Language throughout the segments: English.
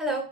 Hello,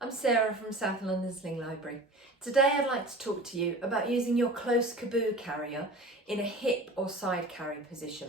I'm Sarah from South London Sling Library. Today I'd like to talk to you about using your close Caboo carrier in a hip or side carry position.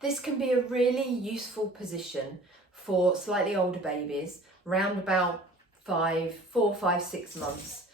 This can be a really useful position for slightly older babies, around about 4, 5, 6 months.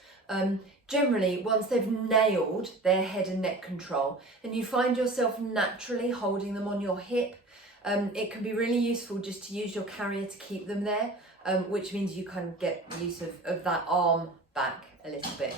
Generally, once they've nailed their head and neck control and you find yourself naturally holding them on your hip, it can be really useful just to use your carrier to keep them there, which means you kind of get use of that arm back a little bit.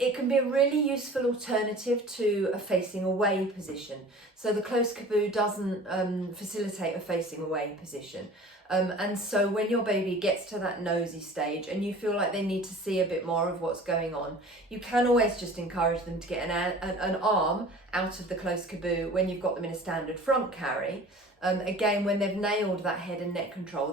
It can be a really useful alternative to a facing away position. So the close Caboo doesn't facilitate a facing away position. And so when your baby gets to that nosy stage and you feel like they need to see a bit more of what's going on, you can always just encourage them to get an arm out of the close Caboo when you've got them in a standard front carry. Again, when they've nailed that head and neck control,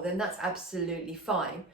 then that's absolutely fine.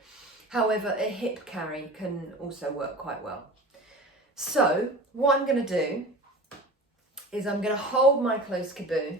However, a hip carry can also work quite well. So what I'm going to do is I'm going to hold my close Caboo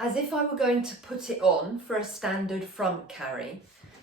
as if I were going to put it on for a standard front carry.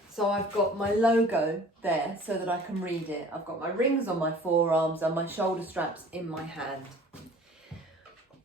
So I've got my logo there so that I can read it. I've got my rings on my forearms and my shoulder straps in my hand.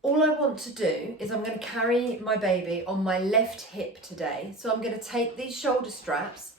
All I want to do is I'm going to carry my baby on my left hip today. So I'm going to take these shoulder straps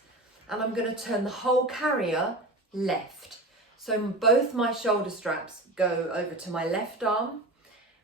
and I'm going to turn the whole carrier left. So both my shoulder straps go over to my left arm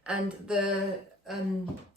and the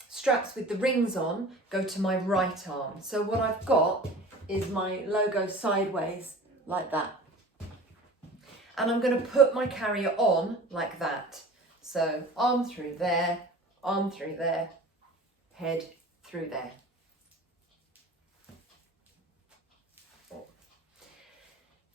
straps with the rings on go to my right arm. So what I've got is my logo sideways like that. And I'm going to put my carrier on like that. So arm through there, head through there.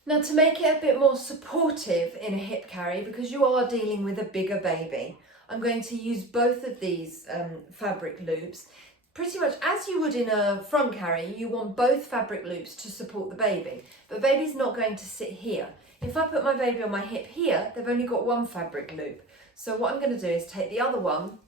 Now, to make it a bit more supportive in a hip carry, because you are dealing with a bigger baby, I'm going to use both of these fabric loops. Pretty much as you would in a front carry, you want both fabric loops to support the baby, but baby's not going to sit here. If I put my baby on my hip here, they've only got one fabric loop. So what I'm going to do is take the other one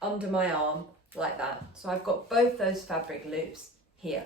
under my arm like that. So I've got both those fabric loops here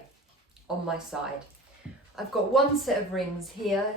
on my side. I've got one set of rings here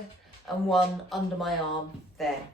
and one under my arm there.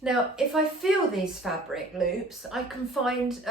Now, if I feel these fabric loops, I can find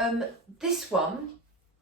this one,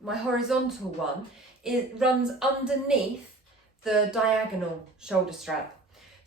my horizontal one, it runs underneath the diagonal shoulder strap.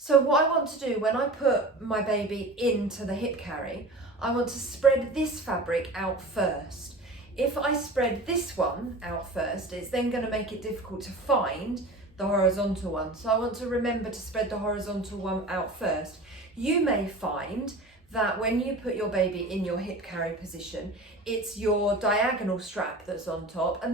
So what I want to do when I put my baby into the hip carry, I want to spread this fabric out first. If I spread this one out first, it's then going to make it difficult to find the horizontal one. So I want to remember to spread the horizontal one out first. You may find that when you put your baby in your hip carry position, it's your diagonal strap that's on top, and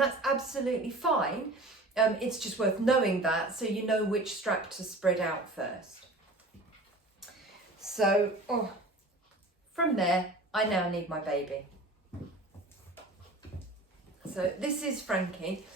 that's absolutely fine. It's just worth knowing that so you know which strap to spread out first. So from there, I now need my baby. So this is Frankie.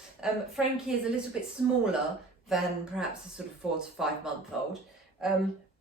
Frankie is a little bit smaller than perhaps a sort of 4 to 5 month old,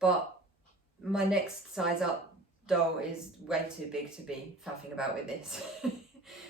but my next size up doll is way too big to be faffing about with this.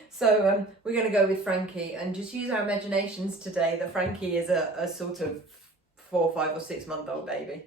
So we're going to go with Frankie and just use our imaginations today that Frankie is a sort of 4, 5 or 6 month old baby.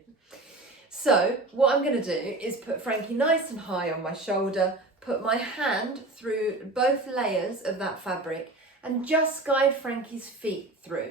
So what I'm going to do is put Frankie nice and high on my shoulder, put my hand through both layers of that fabric and just guide Frankie's feet through.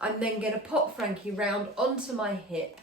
I'm then going to pop Frankie round onto my hip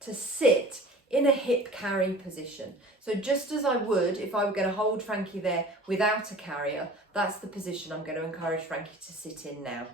to sit in a hip carry position. So just as I would if I were going to hold Frankie there without a carrier, that's the position I'm going to encourage Frankie to sit in now.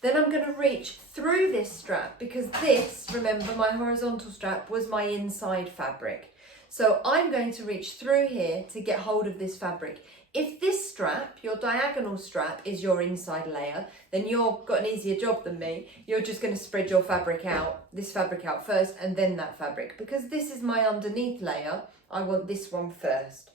Then I'm going to reach through this strap because this, remember, my horizontal strap was my inside fabric. So I'm going to reach through here to get hold of this fabric. If this strap, your diagonal strap, is your inside layer, then you've got an easier job than me. You're just going to spread your fabric out, this fabric out first and then that fabric. Because this is my underneath layer, I want this one first.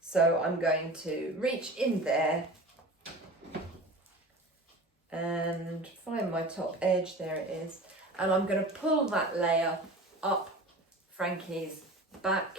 So I'm going to reach in there and find my top edge, there it is. And I'm going to pull that layer up Frankie's back.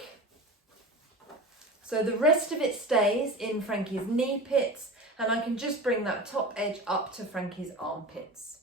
So the rest of it stays in Frankie's knee pits and I can just bring that top edge up to Frankie's armpits.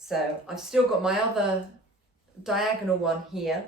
So I've still got my other diagonal one here.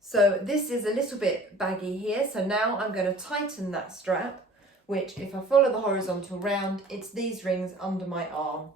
So this is a little bit baggy here. So now I'm going to tighten that strap, which if I follow the horizontal round, it's these rings under my arm.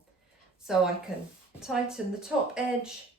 So I can tighten the top edge,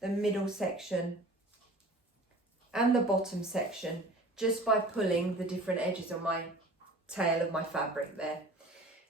the middle section and the bottom section just by pulling the different edges on my tail of my fabric there.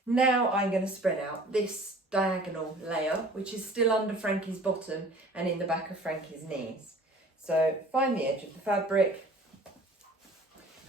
Now I'm going to spread out this diagonal layer, which is still under Frankie's bottom and in the back of Frankie's knees. So find the edge of the fabric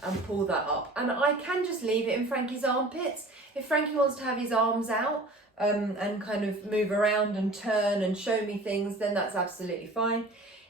and pull that up. And I can just leave it in Frankie's armpits. If Frankie wants to have his arms out and kind of move around and turn and show me things, then that's absolutely fine.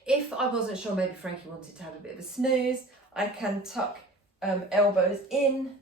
If I wasn't sure, maybe Frankie wanted to have a bit of a snooze, I can tuck elbows in,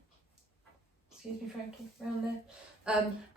excuse me Frankie, around there,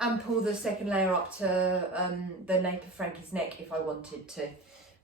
and pull the second layer up to the nape of Frankie's neck if I wanted to.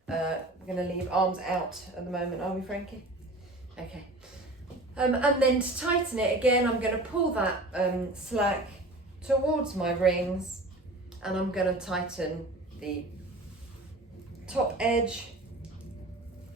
We're going to leave arms out at the moment, are we, Frankie? Okay. And then to tighten it again, I'm going to pull that slack towards my rings, and I'm going to tighten the top edge,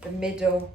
the middle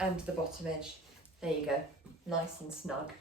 and the bottom edge. There you go, nice and snug.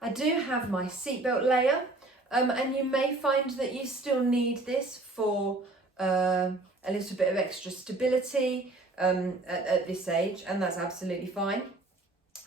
I do have my seatbelt layer, and you may find that you still need this for a little bit of extra stability at this age, and that's absolutely fine.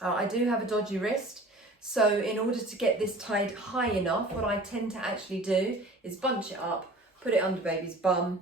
I do have a dodgy wrist, so in order to get this tied high enough, what I tend to actually do is bunch it up, put it under baby's bum,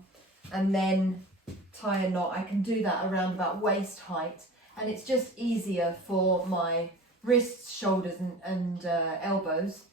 and then tie a knot. I can do that around about waist height, and it's just easier for my wrists, shoulders and elbows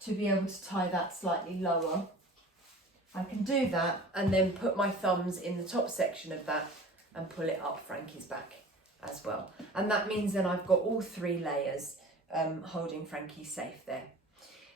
to be able to tie that slightly lower. I can do that and then put my thumbs in the top section of that and pull it up Frankie's back as well. And that means then I've got all three layers holding Frankie safe there.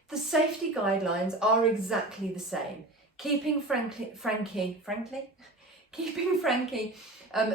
The safety guidelines are exactly the same. Keeping Frankie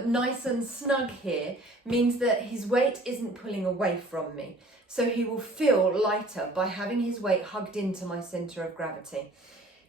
nice and snug here means that his weight isn't pulling away from me. So he will feel lighter by having his weight hugged into my centre of gravity.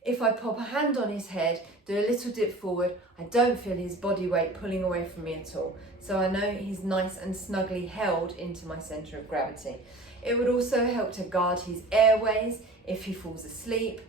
If I pop a hand on his head, do a little dip forward, I don't feel his body weight pulling away from me at all. So I know he's nice and snugly held into my centre of gravity. It would also help to guard his airways. If he falls asleep,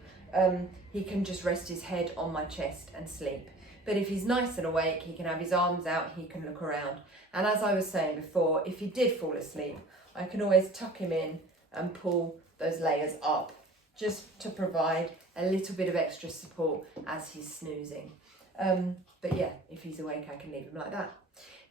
he can just rest his head on my chest and sleep. But if he's nice and awake, he can have his arms out, he can look around. And as I was saying before, if he did fall asleep, I can always tuck him in and pull those layers up just to provide a little bit of extra support as he's snoozing. But yeah, if he's awake, I can leave him like that.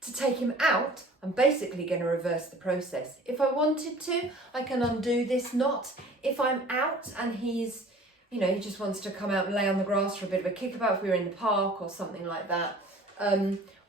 To take him out, I'm basically going to reverse the process. If I wanted to, I can undo this knot. If I'm out and he's, you know, he just wants to come out and lay on the grass for a bit of a kickabout if we were in the park or something like that.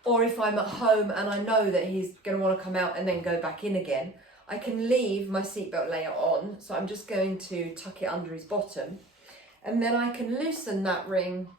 Or if I'm at home and I know that he's going to want to come out and then go back in again, I can leave my seatbelt layer on. So I'm just going to tuck it under his bottom. And then I can loosen that ring,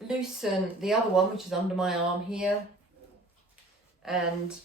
loosen the other one, which is under my arm here, and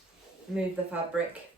move the fabric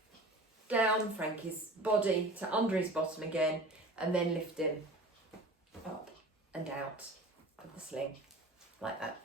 down Frankie's body to under his bottom again, and then lift him up and out of the sling like that.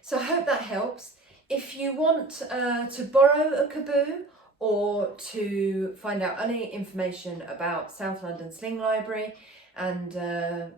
So I hope that helps. If you want to borrow a Caboo or to find out any information about South London Sling Library and the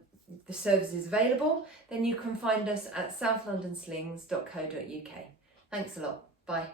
services available, then you can find us at southlondonslings.co.uk. Thanks a lot. Bye.